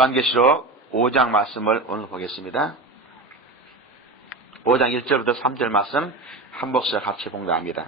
요한계시록 5장 말씀을 오늘 보겠습니다. 5장 1절부터 3절 말씀 한 목소리 같이 봉독합니다.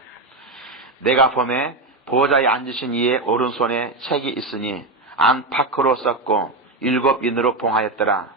내가 보매 보호자에 앉으신 이의 오른손에 책이 있으니 안팎으로 썼고 7인으로 봉하였더라.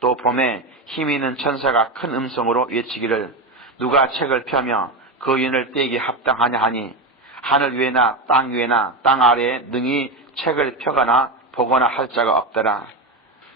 또 보매 힘이 있는 천사가 큰 음성으로 외치기를 누가 책을 펴며 그 인을 떼기 합당하냐 하니 하늘 위에나 땅 위에나 땅 아래에 능히 책을 펴거나 보거나 할 자가 없더라.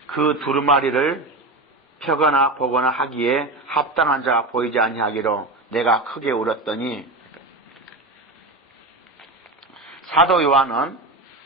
그 두루마리를 펴거나 보거나 하기에 합당한 자가 보이지 아니하기로 내가 크게 울었더니, 사도 요한은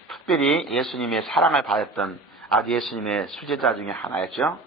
특별히 예수님의 사랑을 받았던 아주 예수님의 수제자 중에 하나였죠.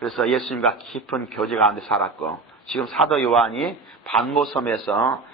그래서 예수님과 깊은 교제 가운데 살았고, 지금 사도 요한이 반모섬에서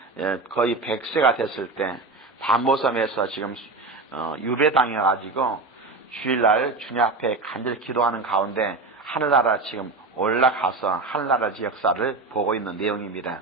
거의 100세가 됐을 때 반모섬에서 지금 유배당해가지고 주일날 주님 앞에 간절히 기도하는 가운데 하늘나라 지금 올라가서 하늘나라 역사를 보고 있는 내용입니다.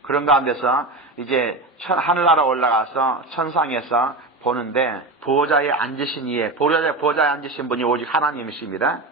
그런 가운데서 이제 하늘나라 올라가서 천상에서 보는데 보호자에 앉으신 이에, 보호자에 앉으신 분이 오직 하나님이십니다.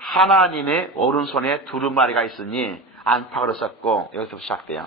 하나님의 오른손에 두루마리가 있으니 안팎으로 썼고, 여기서 시작돼요.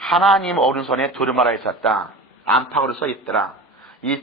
하나님 오른손에 두루마리가 있었다. 안팎으로 써 있더라. 이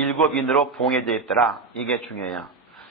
7인으로 봉해져 있더라. 이게 중요해요.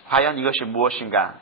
과연 이것이 무엇인가?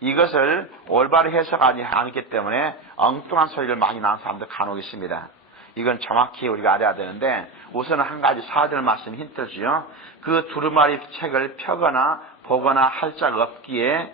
이것을 올바로 해석하지 않기 때문에 엉뚱한 소리를 많이 나는 사람도 간혹 있습니다. 이건 정확히 우리가 알아야 되는데, 우선은 한 가지 사절 말씀 힌트를 주요. 그 두루마리 책을 펴거나 보거나 할 자가 없기에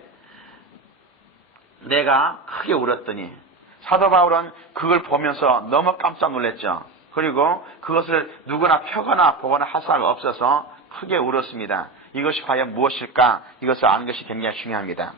내가 크게 울었더니, 사도 바울은 그걸 보면서 너무 깜짝 놀랐죠. 그리고 그것을 누구나 펴거나 보거나 할 사람이 없어서 크게 울었습니다. 이것이 과연 무엇일까? 이것을 아는 것이 굉장히 중요합니다.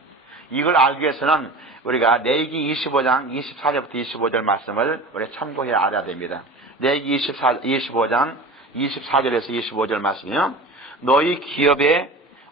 이걸 알기 위해서는 우리가 레위기 25장 24절부터 25절 말씀을 우리가 참고해 알아야 됩니다. 레위기 25장 24절에서 25절 말씀이요. 너희 기업에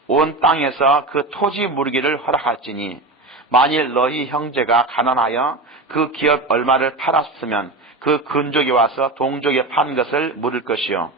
온 땅에서 그 토지 무르기를 허락할지니 만일 너희 형제가 가난하여 그 기업 얼마를 팔았으면 그 근족이 와서 동족에 파는 것을 물을 것이요.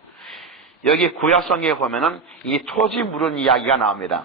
여기 구약성경에 보면은 이 토지 물은 이야기가 나옵니다.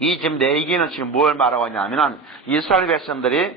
이 지금 레위기는 지금 뭘 말하고 있냐면은 이스라엘 백성들이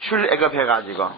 출애굽해가지고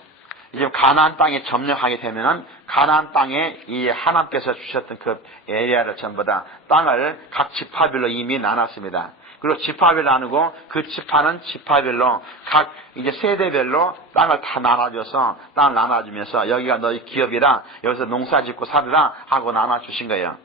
이제 가나안 땅에 점령하게 되면은 가나안 땅에 이 하나님께서 주셨던 그 에리아를 전부 다 땅을 각 지파별로 이미 나눴습니다. 그리고 지파별로 나누고 그 지파는 지파별로 각 이제 세대별로 땅을 다 나눠줘서 땅을 나눠주면서 여기가 너희 기업이라 여기서 농사 짓고 살으라 하고 나눠주신 거예요.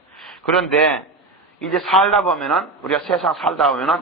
그런데 이제 살다 보면은 우리가 세상 살다 보면은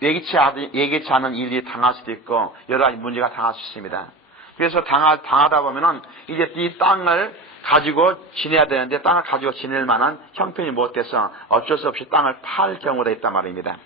예기치 않은 일이 당할 수도 있고 여러 가지 문제가 당할 수 있습니다. 그래서 당하다 보면은 이제 이 땅을 가지고 지내야 되는데 땅을 가지고 지낼 만한 형편이 못 돼서 어쩔 수 없이 땅을 팔 경우가 있단 말입니다.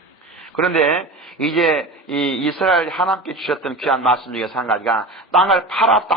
그런데 이제 이 이스라엘 하나님께 주셨던 귀한 말씀 중에서 한 가지가 땅을 팔았다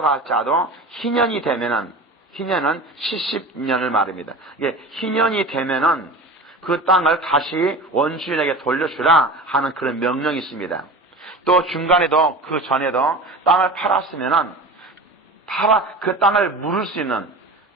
할지라도 희년이 되면은, 희년은 70년을 말입니다. 이게 희년이 되면은 그 땅을 다시 원주인에게 돌려주라 하는 그런 명령이 있습니다. 또 중간에도 그 전에도 땅을 팔았으면은 그 땅을 물을 수 있는,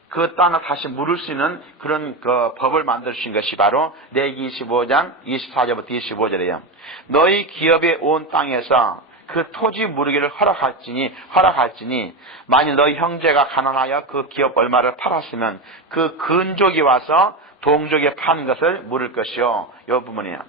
그 땅을 다시 물을 수 있는 그런 그 법을 만들어 주신 것이 바로 레위기 25장 24절부터 25절이에요. 너희 기업에 온 땅에서 그 토지 무르기를 허락할지니 만일 너희 형제가 가난하여 그 기업 얼마를 팔았으면 그 근족이 와서 동족에 파는 것을 물을 것이요. 이 부분이에요.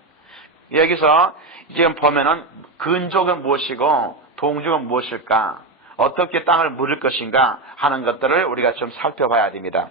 여기서 지금 보면은 근족은 무엇이고 동족은 무엇일까? 어떻게 땅을 물을 것인가 하는 것들을 우리가 좀 살펴봐야 됩니다.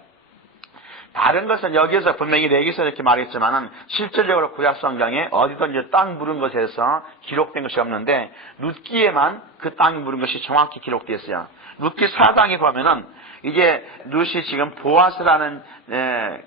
다른 것은 여기에서 분명히 레위기서 이렇게 말했지만은 실질적으로 구약성경에 어디든지 땅 물은 것에서 기록된 것이 없는데 룻기에만 그 땅 물은 것이 정확히 기록되어 있어요. 룻기 4장에 보면은 이제 룻이 지금 보아스라는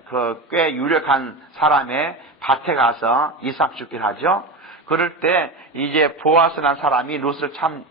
그 꽤 유력한 사람의 밭에 가서 이삭 죽기를 하죠. 그럴 때 이제 보아스라는 사람이 룻을 참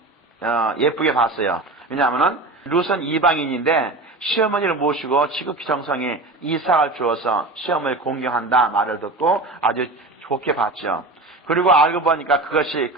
예쁘게 봤어요. 왜냐하면은 룻은 이방인인데 시어머니를 모시고 지극히 정성히 이삭을 주어서 시어머니를 공경한다 말을 듣고 아주 좋게 봤죠. 그리고 알고 보니까 그것이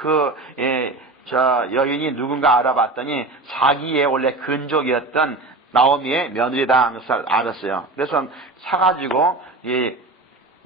여인이 누군가 알아봤더니 자기의 원래 근족이었던 나오미의 며느리다 하는 것을 알았어요. 그래서 사가지고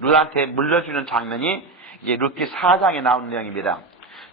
룻한테 물려주는 장면이 이제 룻기 4장에 나오는 내용입니다.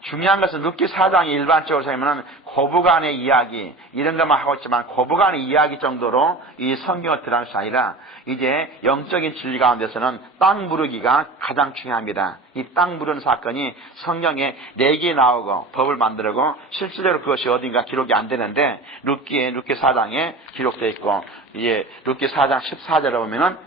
중요한 것은 룻기 4장이 일반적으로 생각하면 고부간의 이야기 이런 것만 하고 있지만 고부간의 이야기 정도로 이 성경을 들어가는 것이 아니라 이제 영적인 진리 가운데서는 땅 부르기가 가장 중요합니다. 이 땅 부르는 사건이 성경에 4개 나오고 법을 만들고 실질적으로 그것이 어딘가 기록이 안 되는데 룻기 4장에 기록되어 있고 이제 룻기 4장 14절에 보면은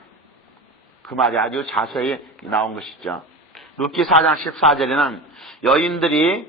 그 말이 아주 자세히 나온 것이죠. 룻기 4장 14절에는 여인들이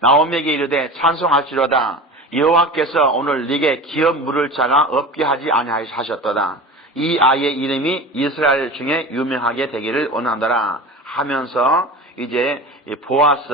나오미에게 이르되 찬송할지로다 여호와께서 오늘 네게 기업 물을 자가 없게 하지 아니하셨도다. 이 아이의 이름이 이스라엘 중에 유명하게 되기를 원하노라 하면서 이제 보아스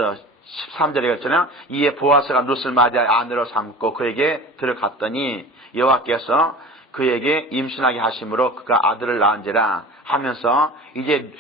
13절에 그랬잖아요. 이에 보아스가 룻을 맞이하여 아내로 삼고 그에게 들어갔더니 여호와께서 그에게 임신하게 하심으로 그가 아들을 낳은지라 하면서 이제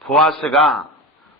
보아스가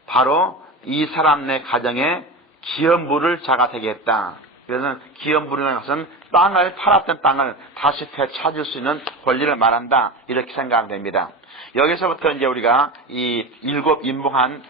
바로 이 사람 내 가정에 기업 물을 자가 되겠다. 그래서 기업 물이라는 것은 땅을 팔았던 땅을 다시 되찾을 수 있는 권리를 말한다. 이렇게 생각하면 됩니다. 여기서부터 이제 우리가 이 일곱 인방한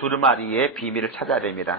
두루마리의 비밀을 찾아야 됩니다.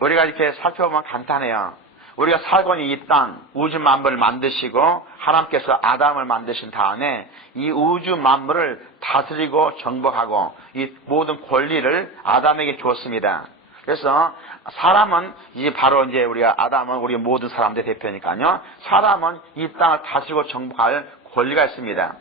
우리가 이렇게 살펴보면 간단해요. 우리가 살고 있는 이 땅, 우주 만물을 만드시고 하나님께서 아담을 만드신 다음에 이 우주 만물을 다스리고 정복하고 이 모든 권리를 아담에게 줬습니다. 그래서 사람은 이제 바로 이제 우리가 아담은 우리 모든 사람들의 대표니까요. 사람은 이 땅을 다스리고 정복할 권리가 있습니다.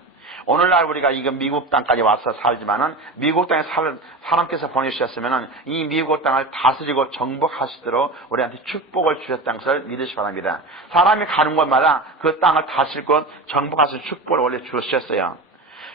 오늘날 우리가 이건 미국 땅까지 와서 살지만은 미국 땅에 사람께서 보내주셨으면은 이 미국 땅을 다스리고 정복하시도록 우리한테 축복을 주셨다는 것을 믿으시기 바랍니다. 사람이 가는 곳마다 그 땅을 다스릴 것, 정복할 수 있는 축복을 원래 주셨어요.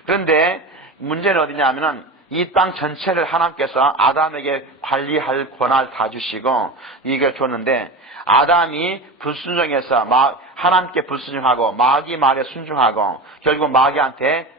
그런데 문제는 어디냐면은 이 땅 전체를 하나님께서 아담에게 관리할 권한을 다 주시고 이걸 줬는데 아담이 불순종해서 하나님께 불순종하고 마귀 말에 순종하고 결국 마귀한테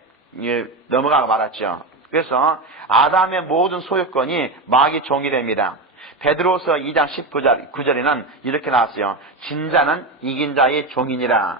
넘어가고 말았죠. 그래서 아담의 모든 소유권이 마귀 종이 됩니다. 베드로서 2장 19절에는 이렇게 나왔어요. 진자는 이긴 자의 종이니라.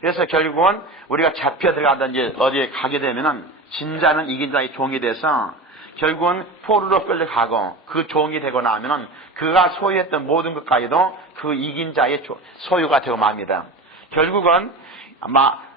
그래서 결국은 우리가 잡혀 들어가든지 어디에 가게 되면은 진자는 이긴 자의 종이 돼서 결국은 포로로 끌려가고 그 종이 되고 나면은 그가 소유했던 모든 것까지도 그 이긴 자의 소유가 되고 맙니다. 결국은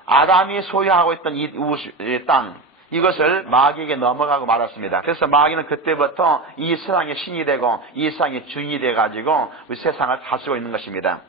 아담이 소유하고 있던 이 땅 이것을 마귀에게 넘어가고 말았습니다. 그래서 마귀는 그때부터 이 세상의 신이 되고 이 세상의 주인이 돼가지고 우리 세상을 다스리고 있는 것입니다.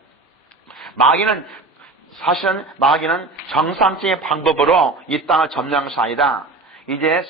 사실은 마귀는 정상적인 방법으로 이 땅을 점령한 것이 아니라 이제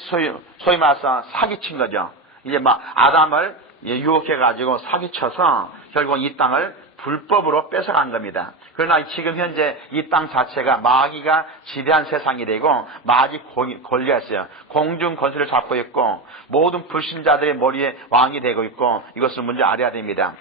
소위 말해서 사기친 거죠. 이제 아담을 유혹해가지고 사기쳐서 결국 이 땅을 불법으로 뺏어간 겁니다. 그러나 지금 현재 이 땅 자체가 마귀가 지배한 세상이 되고 마귀 권리였어요. 공중 권세를 잡고 있고 모든 불신자들의 머리에 왕이 되고 있고 이것을 먼저 알아야 됩니다.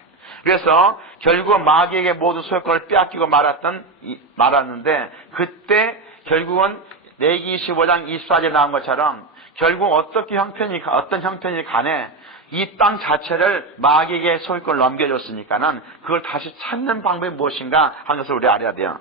그래서 결국 마귀에게 모든 소유권을 빼앗기고 말았는데 그때 결국은 레위기 25장 24절에 나온 것처럼 결국 어떤 형편이 간에 이 땅 자체를 마귀에게 소유권을 넘겨줬으니까는 그걸 다시 찾는 방법이 무엇인가 하는 것을 우리가 알아야 돼요.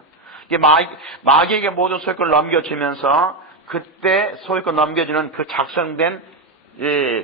마귀에게 모든 소유권을 넘겨주면서 그때 소유권 넘겨주는 그 작성된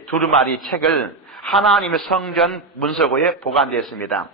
두루마리 책을 하나님의 성전 문서고에 보관되어 있습니다.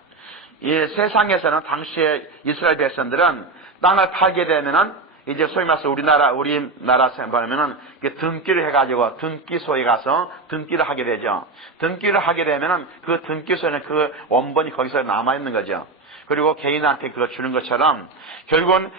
이 세상에서는 당시에 이스라엘 백성들은 땅을 팔게 되면은 이제 소위 말해서 우리나라 생각하면은 등기를 해가지고 등기소에 가서 등기를 하게 되죠. 등기를 하게 되면은 그 등기소에는 그 원본이 거기서 남아있는 거죠. 그리고 개인한테 그거 주는 것처럼 결국은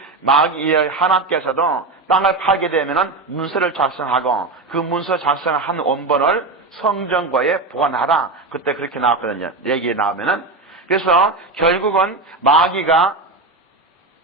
하나님께서도 땅을 팔게 되면은 문서를 작성하고 그 문서 작성한 원본을 성전고에 보관하라. 그때 그렇게 나왔거든요. 얘기에 나오면은. 그래서 결국은 마귀가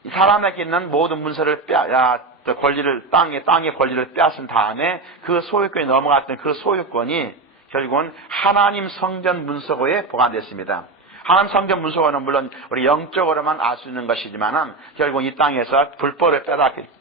사람에게 있는 모든 문서를 땅의 권리를 빼앗은 다음에 그 소유권이 넘어갔던 그 소유권이 결국은 하나님 성전 문서고에 보관됐습니다. 하나님 성전 문서고는 물론 우리 영적으로만 알 수 있는 것이지만은 결국 이 땅에서 불법을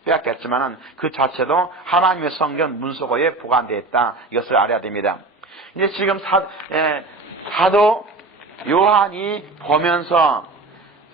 빼앗겼지만은 그 자체도 하나님의 성전 문서고에 보관되어 있다. 이것을 알아야 됩니다. 이제 지금 사도 요한이 보면서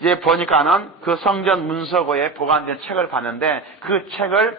이제 보니까는 그 성전 문서고에 보관된 책을 봤는데 그 책을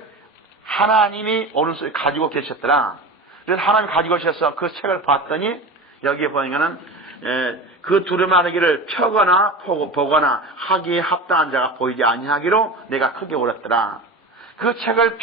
하나님이 오른손에 가지고 계셨더라. 그래서 하나님이 가지고 계셔서 그 책을 봤더니 여기에 보니까는 그 두루마리기를 펴거나 보거나 하기에 합당한 자가 보이지 아니하기로 내가 크게 울었더라. 그 책을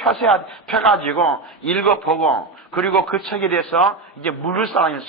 펴가지고 읽어보고 그리고 그 책에 대해서 이제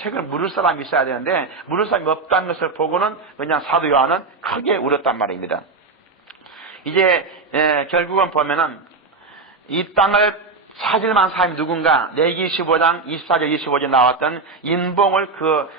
책을 물을 사람이 있어야 되는데 물을 사람이 없다는 것을 보고는 그냥 사도 요한은 크게 울었단 말입니다. 이제 결국은 보면은 이 땅을 사질만 사람이 누군가 레위기 25장 24절 25절 나왔던 인봉을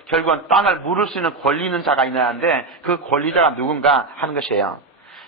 결국은 땅을 물을 수 있는 권리 있는 자가 있는데 그 권리자가 누군가 하는 것이에요.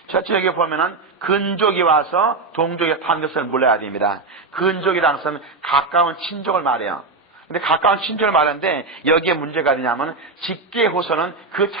첫째 여기 보면은 근족이 와서 동족에 탄 것을 물어야 됩니다. 근족이라는 것은 가까운 친족을 말해요. 근데 가까운 친족을 말하는데 여기에 문제가 되냐면 직계 후손은 그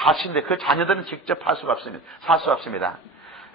자녀들은 직접 살 수가 없습니다.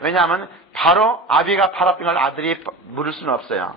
왜냐하면 바로 아비가 팔았던 걸 아들이 물을 수는 없어요.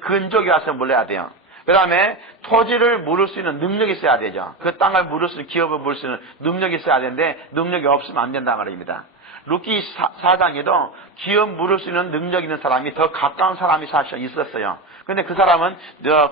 근족이 와서 물어야 돼요. 그 다음에 토지를 물을 수 있는 능력이 있어야 되죠. 그 땅을 물을 수 있는 기업을 물을 수 있는 능력이 있어야 되는데 능력이 없으면 안 된단 말입니다. 루키 4장에도 기업 물을 수 있는 능력 있는 사람이 더 가까운 사람이 사실 있었어요. 근데 그 사람은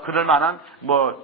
그럴 만한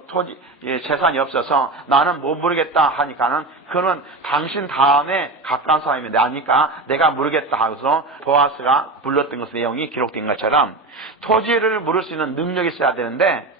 토지 재산이 없어서 나는 못 물겠다 하니까는 그는 당신 다음에 가까운 사람이 나니까 내가 물겠다 하고서 보아스가 불렀던 것 내용이 기록된 것처럼 토지를 물을 수 있는 능력이 있어야 되는데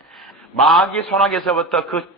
마귀 손아귀에서부터 그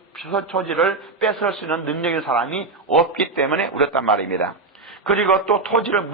토지를 뺏을 수 있는 능력 있는 사람이 없기 때문에 울었단 말입니다. 그리고 또 토지를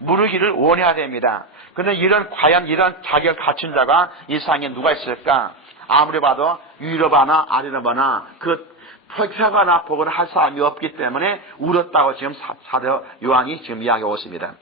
물으기를 원해야 됩니다. 그런데 과연 이런 자격을 갖춘 자가 이 세상에 누가 있을까? 아무리 봐도 위로 봐나 아래로 봐나 펴거나 보거나 할 사람이 없기 때문에 울었다고 지금 사도 요한이 지금 이야기하고 있습니다.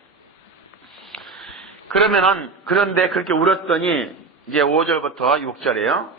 그런데 그렇게 울었더니 이제 5절부터 6절이에요.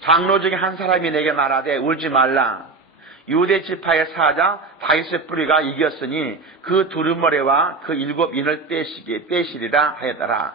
장로 중에 한 사람이 내게 말하되 울지 말라. 유대 지파의 사자 다윗의 뿌리가 이겼으니 그 두루머리와 그 7인을 떼시리라 하였더라.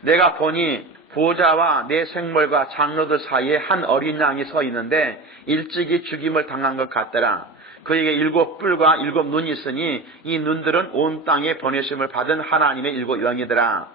내가 보니 보좌와 내 생물과 장로들 사이에 한 어린 양이 서 있는데 일찍이 죽임을 당한 것 같더라. 그에게 7뿔과 7눈이 있으니 이 눈들은 온 땅에 보내심을 받은 하나님의 7영이더라.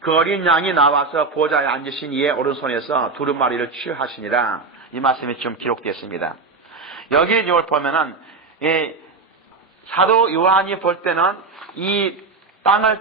그 어린 양이 나와서 보좌에 앉으신 이의 오른손에서 두루마리를 취하시니라. 이 말씀이 지금 기록되었습니다. 여기에 이걸 보면은, 사도 요한이 볼 때는 이 땅을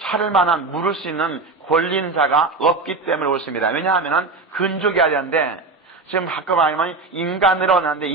차를 만한 물을 수 있는 권리 있는 자가 없기 때문에 옳습니다. 왜냐하면은 근족이어야 되는데, 지금 아까 말하면 인간으로 하는데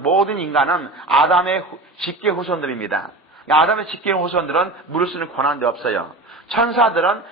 모든 인간은 아담의 직계 후손들입니다. 아담의 직계 후손들은 물을 수 있는 권한이 없어요. 천사들은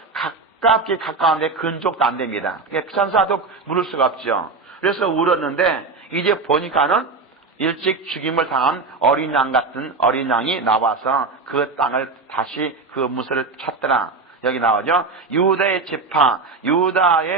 가까운데 근족도 안 됩니다. 천사도 물을 수가 없죠. 그래서 울었는데, 이제 보니까는 일찍 죽임을 당한 어린 양 같은 어린 양이 나와서 그 땅을 다시 그 문서를 찾더라. 여기 나오죠. 유다의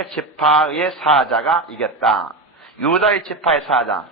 지파의 사자가 이겼다. 유다의 지파의 사자.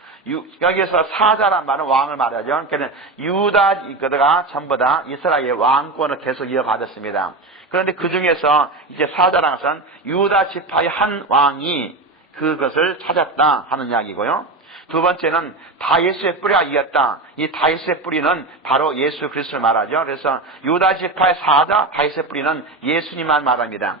여기에서 사자란 말은 왕을 말하죠. 그러니까 유다가 전부 다 이스라엘의 왕권을 계속 이어받았습니다. 그런데 그 중에서 이제 사자라는 것은 유다 지파의 한 왕이 그것을 찾았다 하는 이야기고요. 두 번째는 다윗의 뿌리가 이겼다. 이 다윗의 뿌리는 바로 예수 그리스도를 말하죠. 그래서 유다 지파의 사자 다윗의 뿌리는 예수님만 말합니다.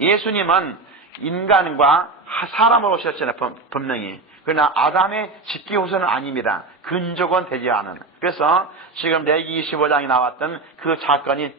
예수님은 인간과 사람으로 오셨잖아요. 분명히. 그러나 아담의 직계 후손은 아닙니다. 근족은 되지 않은. 그래서 지금 레위기 25장에 나왔던 그 사건이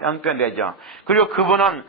형편되죠. 그리고 그분은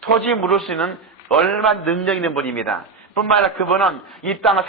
토지 물을 수 있는 얼마나 능력 있는 분입니다. 뿐만 아니라 그분은 이 땅을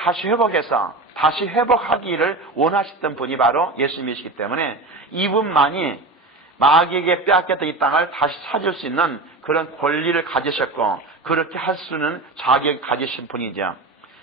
다시 회복하기를 원하셨던 분이 바로 예수님이시기 때문에 이분만이 마귀에게 빼앗겼던 이 땅을 다시 찾을 수 있는 그런 권리를 가지셨고 그렇게 할 수 있는 자격을 가지신 분이죠.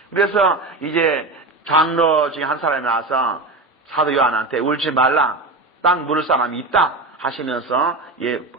그래서 이제 장로 중에 한 사람이 나와서 사도 요한한테 울지 말라. 땅 물을 사람이 있다. 하시면서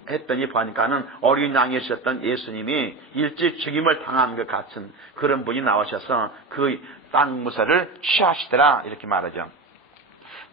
했더니 보니까는 어린 양이셨던 예수님이 일찍 죽임을 당한 것 같은 그런 분이 나오셔서 그 땅무서를 취하시더라 이렇게 말하죠.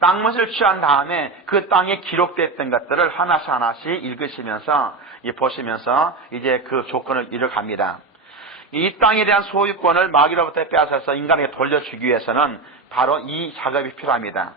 땅무서를 취한 다음에 그 땅에 기록됐던 것들을 하나씩 읽으시면서 보시면서 이제 그 조건을 이뤄갑니다. 이 땅에 대한 소유권을 마귀로부터 빼앗아서 인간에게 돌려주기 위해서는 바로 이 작업이 필요합니다.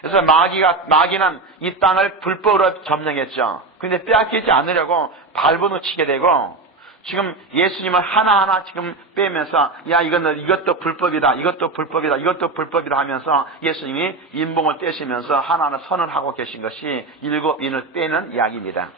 그래서 마귀는 이 땅을 불법으로 점령했죠. 그런데 빼앗기지 않으려고 발버둥치게 되고, 지금 예수님은 하나하나 지금 빼면서, 야, 이것도 불법이다, 이것도 불법이다, 이것도 불법이다 하면서 예수님이 인봉을 떼시면서 하나하나 선언하고 계신 것이 7인을 빼는 이야기입니다.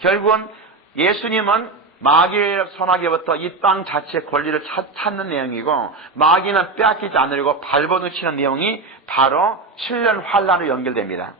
결국은 예수님은 마귀의 선악에부터 이 땅 자체의 권리를 찾는 내용이고, 마귀는 빼앗기지 않으려고 발버둥 치는 내용이 바로 7년 환란으로 연결됩니다.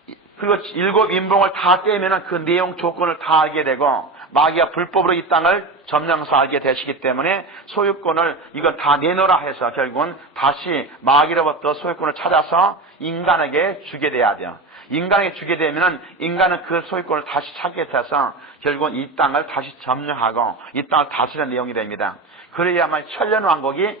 그리고 7인봉을 다 떼면 그 내용 조건을 다 알게 되고, 마귀가 불법으로 이 땅을 점령해서 알게 되시기 때문에 소유권을 이건 다 내놓으라 해서 결국은 다시 마귀로부터 소유권을 찾아서 인간에게 주게 돼야 돼요. 인간에게 주게 되면은 인간은 그 소유권을 다시 찾게 돼서 결국은 이 땅을 다시 점령하고 이 땅을 다스리는 내용이 됩니다. 그래야만 천년왕국이,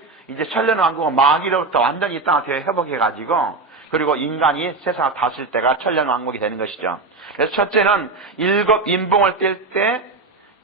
이제 천년왕국은 마귀로부터 완전히 이 땅을 회복해가지고, 그리고 인간이 세상을 다스릴 때가 천년왕국이 되는 것이죠. 그래서 첫째는 7인봉을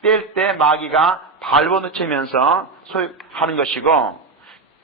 뗄 때 마귀가 발버둥치면서 소유하는 것이고,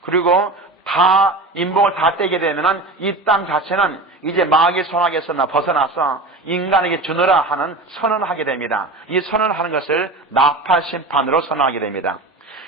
그리고 다 인봉을 다 떼게 되면은 이 땅 자체는 이제 마귀의 손아귀에서 벗어나서 인간에게 주느라 하는 선언을 하게 됩니다. 이 선언을 하는 것을 나팔 심판으로 선언하게 됩니다.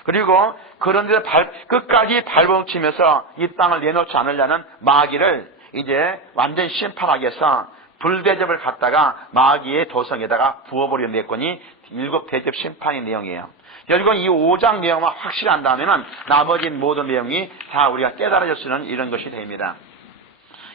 그리고 그런 데서 끝까지 발버둥치면서 이 땅을 내놓지 않으려는 마귀를 이제 완전히 심판하기 위해서 불대접을 갖다가 마귀의 도성에다가 부어버리는 내건이 7대접 심판의 내용이에요. 결국은 이 5장 내용만 확실히 한다면 나머지 모든 내용이 다 우리가 깨달아질 수 있는 이런 것이 됩니다.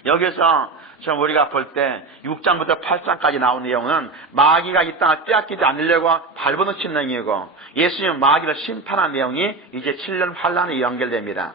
여기서 좀 우리가 볼 때 6장부터 8장까지 나온 내용은 마귀가 이 땅을 빼앗기지 않으려고 발버둥친 내용이고, 예수님은 마귀를 심판한 내용이 이제 7년 환란에 연결됩니다.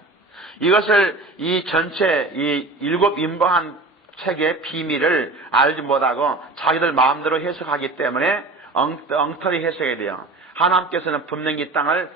이것을 이 전체 이 7인봉한 책의 비밀을 알지 못하고 자기들 마음대로 해석하기 때문에 엉터리 해석이 돼요. 하나님께서는 분명히 이 땅을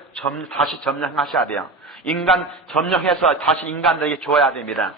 다시 점령하셔야 돼요. 인간 점령해서 다시 인간들에게 줘야 됩니다.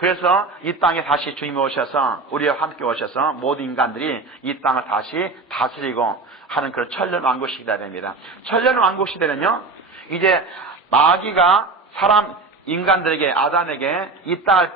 그래서 이 땅에 다시 주님이 오셔서 우리와 함께 오셔서 모든 인간들이 이 땅을 다시 다스리고 하는 그런 천년왕국 시대가 됩니다. 천년왕국 시대는요, 이제 마귀가 인간들에게, 아담에게 이 땅을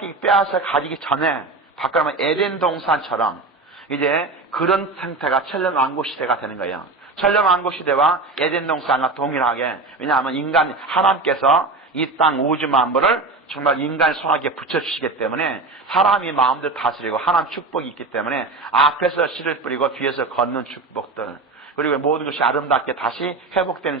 빼앗아 가지기 전에, 바꿔면 에덴 동산처럼 이제 그런 상태가 천년왕국 시대가 되는 거예요. 천년왕국 시대와 에덴 동산과 동일하게, 왜냐하면 하나님께서 이 땅 우주 만물을 정말 인간의 손아귀에 붙여주시기 때문에 사람이 마음대로 다스리고 하나님 축복이 있기 때문에 앞에서 씨를 뿌리고 뒤에서 걷는 축복들, 그리고 모든 것이 아름답게 다시 회복되는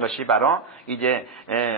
것이 바로 이제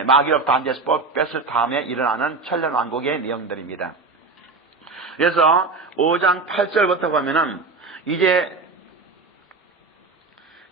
마귀로부터 안돼서 뺐을 다음에 일어나는 천년왕국의 내용들입니다. 그래서 5장 8절부터 보면은 이제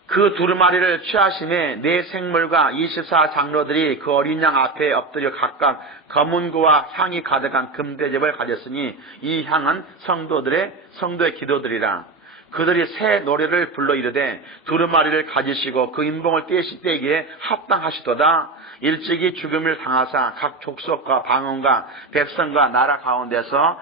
그 두루마리를 취하심에 네 생물과 24장로들이 그 어린 양 앞에 엎드려 각각 검은고와 향이 가득한 금대접을 가졌으니 이 향은 성도의 기도들이라. 그들이 새 노래를 불러 이르되 두루마리를 가지시고 그 인봉을 떼기에 합당하시도다. 일찍이 죽음을 당하사 각 족속과 방언과 백성과 나라 가운데서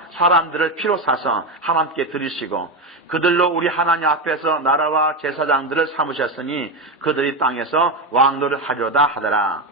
사람들을 피로 사서 하나님께 드리시고 그들로 우리 하나님 앞에서 나라와 제사장들을 삼으셨으니 그들이 땅에서 왕노를 하려다 하더라.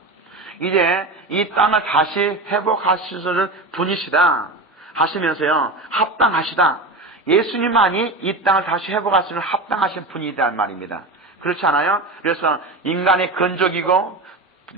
이제 이 땅을 다시 회복하시는 분이시다 하시면서요, 합당하시다. 예수님만이 이 땅을 다시 회복할 수 있는 합당하신 분이란 말입니다. 그렇지 않아요? 그래서 인간의 근족이고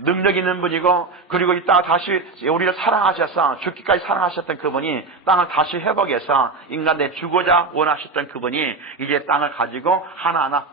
능력 있는 분이고, 그리고 이 땅을 다시 우리를 사랑하셔서 죽기까지 사랑하셨던 그분이 땅을 다시 회복해서 인간에 주고자 원하셨던 그분이 이제 땅을 가지고 하나하나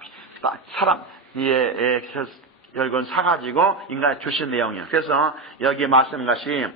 결국은 사가지고 인간에 주신 내용이에요. 그래서 여기 말씀한 것이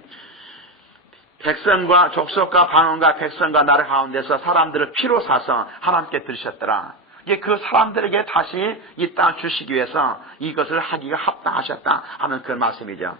백성과 족속과 방언과 백성과 나라 가운데서 사람들을 피로 사서 하나님께 드리셨더라. 이게 그 사람들에게 다시 이 땅을 주시기 위해서 이것을 하기가 합당하셨다 하는 그런 말씀이죠.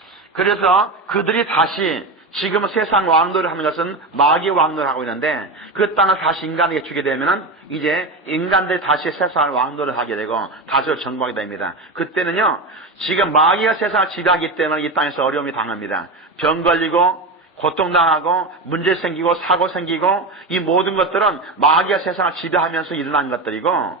그래서 그들이 다시 지금은 세상 왕노를 하는 것은 마귀 왕노를 하고 있는데 그 땅을 다시 인간에게 주게 되면은 이제 인간들이 다시 세상을 왕노를 하게 되고 다시 정복하게 됩니다. 그때는요, 지금 마귀가 세상을 지배하기 때문에 이 땅에서 어려움이 당합니다. 병 걸리고 고통당하고 문제 생기고 사고 생기고 이 모든 것들은 마귀가 세상을 지배하면서 일어난 것들이고,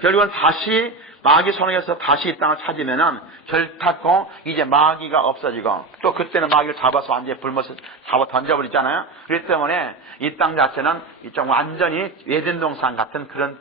결국은 다시 마귀 손에서 다시 이 땅을 찾으면은 결탄코 이제 마귀가 없어지고 또 그때는 마귀를 잡아서 완전히 불못을 잡아 던져버리잖아요. 그렇기 때문에 이 땅 자체는 좀 완전히 에덴 동산 같은 그런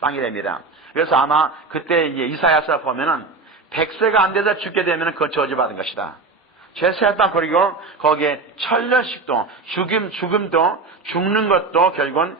땅이 됩니다. 그래서 아마 그때 이제 이사야서 보면은 100세가 안 돼서 죽게 되면은 그건 저주받은 것이다. 죄사의 땅 그리고 거기에 천년씩도 죽음도 죽는 것도 결국은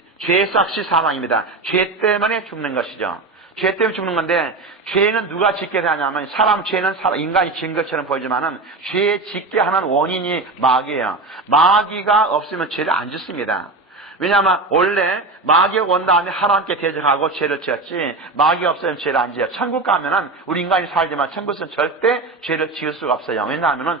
죄삭시 사망입니다. 죄 때문에 죽는 것이죠. 죄 때문에 죽는 건데 죄는 누가 짓게 되냐면 죄는 인간이 지은 것처럼 보이지만은 죄 짓게 하는 원인이 마귀예요. 마귀가 없으면 죄를 안 짓습니다. 왜냐하면 원래 마귀가 온 다음에 하나님께 대적하고 죄를 지었지 마귀가 없으면 죄를 안 지어요. 천국 가면은 우리 인간이 살지만 천국에서는 절대 죄를 지을 수가 없어요. 왜냐하면은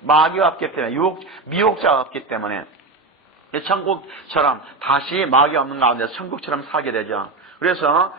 마귀가 없기 때문에 미혹자가 없기 때문에 천국처럼 다시 마귀 없는 가운데서 천국처럼 살게 되죠. 그래서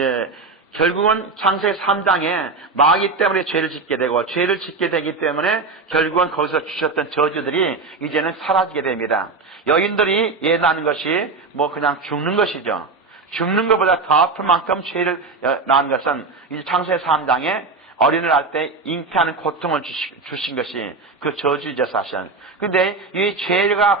결국은 창세기 3장에 마귀 때문에 죄를 짓게 되고 죄를 짓게 되기 때문에 결국은 거기서 주셨던 저주들이 이제는 사라지게 됩니다. 여인들이 예나는 것이 그냥 죽는 것이죠. 죽는 것보다 더 아플 만큼 죄를 낳은 것은 이제 창세기 3장에 어린을 할 때 잉태하는 고통을 주신 것이 그 저주이죠, 사실. 근데 이 죄가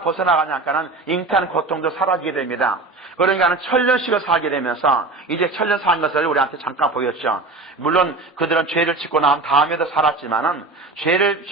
벗어나가니까는 잉태하는 고통도 사라지게 됩니다. 그러니까는 천년씩을 살게 되면서 이제 천년 산 것을 우리한테 잠깐 보였죠. 물론 그들은 죄를 짓고 난 다음에도 살았지만은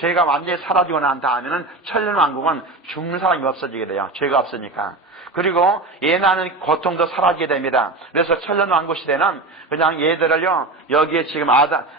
죄가 완전히 사라지고 난 다음에는 천년 왕국은 죽는 사람이 없어지게 돼요. 죄가 없으니까. 그리고 얘나는 고통도 사라지게 됩니다. 그래서 천년 왕국 시대는 그냥 얘들을요, 여기에 지금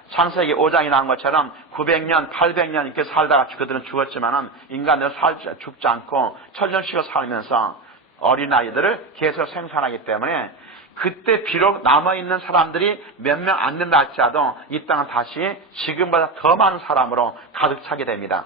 창세기 5장이 나온 것처럼 900년, 800년 이렇게 살다가 그들은 죽었지만은 인간들은 죽지 않고 천년씩을 살면서 어린아이들을 계속 생산하기 때문에 그때 비록 남아있는 사람들이 몇 명 안 된다 할지라도 이 땅은 다시 지금보다 더 많은 사람으로 가득 차게 됩니다.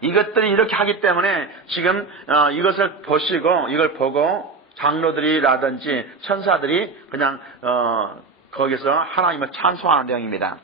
이것들이 이렇게 하기 때문에 지금 이것을 보시고 이걸 보고 장로들이라든지 천사들이 그냥 거기서 하나님을 찬송하는 내용입니다.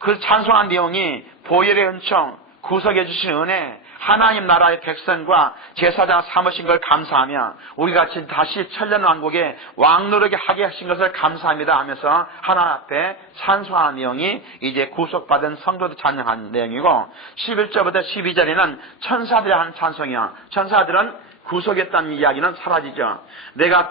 그 찬송하는 내용이 보혈의 은총, 구속해 주신 은혜, 하나님 나라의 백성과 제사장 삼으신 걸 감사하며 우리가 다시 천년왕국의 왕노릇에 하게 하신 것을 감사합니다 하면서 하나님 앞에 찬송하는 내용이 이제 구속받은 성도들 찬양하는 내용이고 11절부터 12절에는 천사들이 하는 찬송이요. 천사들은 구속했다는 이야기는 사라지죠. 내가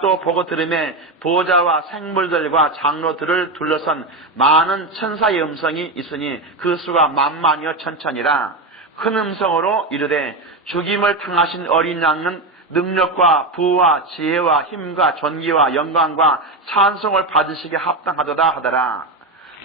또 보고 들음에 보호자와 생물들과 장로들을 둘러선 많은 천사의 음성이 있으니 그 수가 만만이여 천천이라. 큰 음성으로 이르되 죽임을 당하신 어린 양은 능력과 부와 지혜와 힘과 존귀와 영광과 찬송을 받으시게 합당하도다 하더라.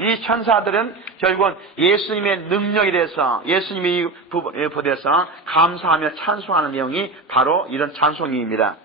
이 천사들은 결국은 예수님의 능력에 대해서 예수님의 부분에 대해서 감사하며 찬송하는 내용이 바로 이런 찬송입니다.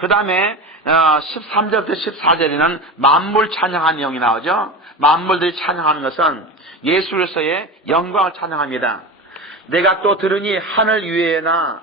그 다음에 13절부터 14절에는 만물 찬양하는 내용이 나오죠. 만물들이 찬양하는 것은 예수 그리스도의 영광을 찬양합니다. 내가 또 들으니 하늘 위에와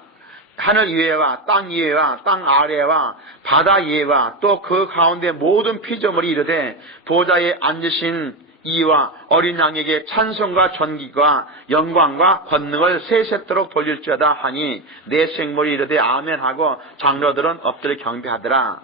땅 위에와 땅 아래와 바다 위에와 또 그 가운데 모든 피조물이 이르되 보좌에 앉으신 이와 어린 양에게 찬송과 존귀와 영광과 권능을 세세토록 돌릴지어다 하니 내 생물이 이르되 아멘하고 장로들은 엎드려 경배하더라.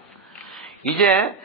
이제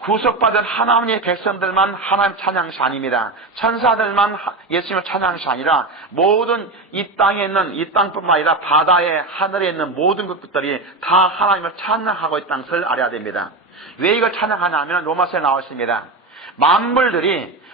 구속받은 하나님의 백성들만 하나님 찬양한 것이 아닙니다. 천사들만 예수님을 찬양한 것이 아니라 모든 이 땅에 있는 이 땅뿐만 아니라 바다에 하늘에 있는 모든 것들이 다 하나님을 찬양하고 있다는 것을 알아야 됩니다. 왜 이걸 찬양하냐면 로마서에 나와 있습니다.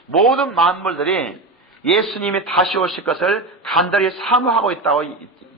모든 만물들이 예수님이 다시 오실 것을 간절히 사모하고 있다고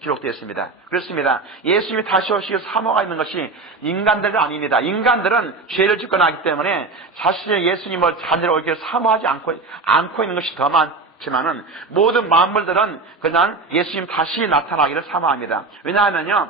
기록되어 있습니다. 그렇습니다. 예수님이 다시 오시기 사모가 있는 것이 인간들은 아닙니다. 인간들은 죄를 짓고 나기 때문에 사실 예수님을 간절히 오기를 사모하지 않고 있는 것이 더 많지만은 모든 만물들은 그냥 예수님 다시 나타나기를 사모합니다. 왜냐하면요,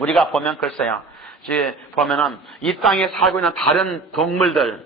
우리가 보면 글쎄요, 보면은 이 땅에 살고 있는 다른 동물들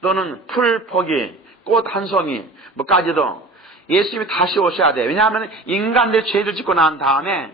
또는 풀 포기, 꽃 한 송이 뭐까지도 예수님이 다시 오셔야 돼요. 왜냐하면 인간들이 죄를 짓고 난 다음에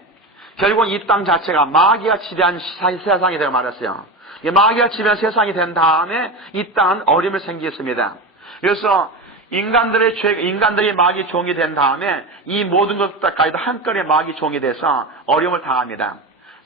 결국 이 땅 자체가 마귀가 지배한 세상이 되고 말았어요. 마귀가 지배한 세상이 된 다음에 이 땅은 어려움이 생기겠습니다. 그래서 인간들이 마귀 종이 된 다음에 이 모든 것까지도 한꺼번에 마귀 종이 돼서 어려움을 당합니다.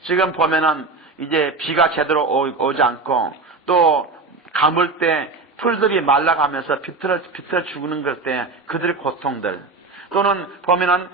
지금 보면은 이제 비가 제대로 오지 않고 또 감을 때 풀들이 말라가면서 비틀어 죽는 걸 때 그들의 고통들, 또는 보면은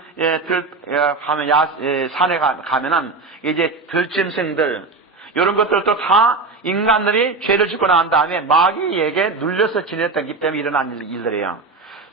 산에 가면은 이제 들짐승들, 이런 것들도 다 인간들이 죄를 짓고 난 다음에 마귀에게 눌려서 지냈기 때문에 일어난 일들이에요.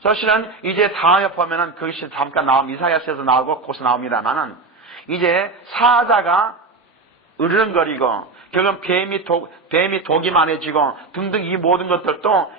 사실은 이제 다음에 보면은 그것이 잠깐 이사야서에서 나오고 거기서 나옵니다만은 이제 사자가 으르렁거리고 결국은 뱀이 독이 많아지고 등등 이 모든 것들도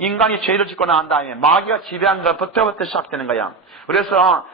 인간이 죄를 짓고 난 다음에 마귀가 지배한 것부터 시작되는 거야. 그래서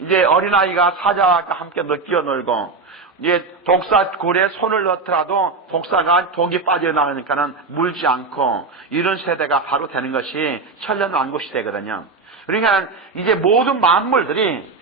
이제 어린아이가 사자와 함께 뛰어놀고 이제 독사 굴에 손을 넣더라도 독사가 독이 빠져나가니까는 물지 않고 이런 세대가 바로 되는 것이 천년왕국 시대거든요. 그러니까 이제 모든 만물들이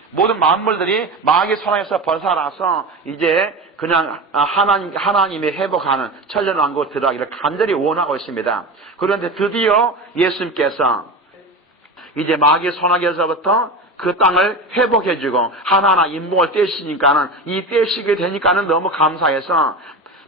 마귀의 손에서 벗어나서 이제 그냥 하나님의 회복하는 천년왕국으로 들어가기를 간절히 원하고 있습니다. 그런데 드디어 예수님께서 이제 마귀의 손아귀에서부터 그 땅을 회복해주고 하나하나 인봉을 떼시니까는 이 떼시게 되니까는 너무 감사해서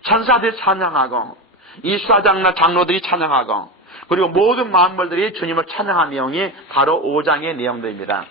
천사들이 찬양하고 이수사장나 장로들이 찬양하고 그리고 모든 만물들이 주님을 찬양한 내용이 바로 5장의 내용들입니다.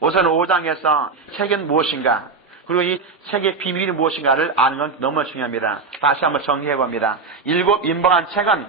우선 5장에서 책은 무엇인가, 그리고 이 책의 비밀이 무엇인가를 아는 건 너무 중요합니다. 다시 한번 정리해 봅니다. 7 임봉한 책은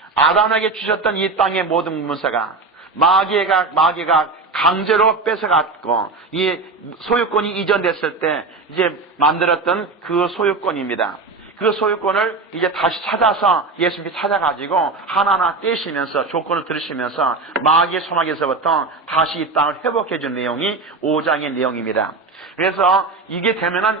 아담에게 주셨던 이 땅의 모든 문서가 마귀가 강제로 뺏어갔고 이 소유권이 이전됐을 때 이제 만들었던 그 소유권입니다. 그 소유권을 이제 다시 찾아서 예수님이 찾아가지고 하나하나 떼시면서 조건을 들으시면서 마귀의 소망에서부터 다시 이 땅을 회복해 준 내용이 5장의 내용입니다. 그래서 이게 되면은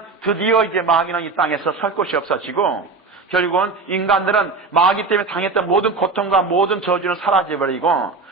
드디어 이제 마귀는 이 땅에서 설 곳이 없어지고 결국은 인간들은 마귀 때문에 당했던 모든 고통과 모든 저주는 사라져버리고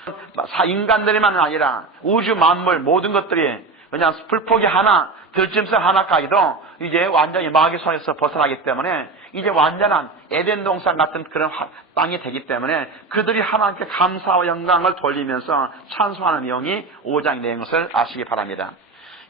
인간들이만 아니라 우주 만물 모든 것들이 그냥 풀포기 하나, 들짐승 하나까지도 이제 완전히 마귀 손에서 벗어나기 때문에 이제 완전한 에덴 동산 같은 그런 땅이 되기 때문에 그들이 하나님께 감사와 영광을 돌리면서 찬송하는 내용이 5장이 되는 것을 아시기 바랍니다.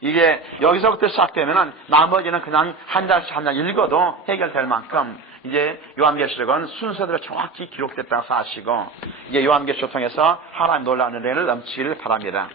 이게 여기서부터 시작되면은 나머지는 그냥 한 장씩 한 장 읽어도 해결될 만큼 이제 요한계시록은 순서대로 정확히 기록됐다고 아시고 이제 요한계시록 통해서 하나님 놀라운 은혜를 넘치기를 바랍니다.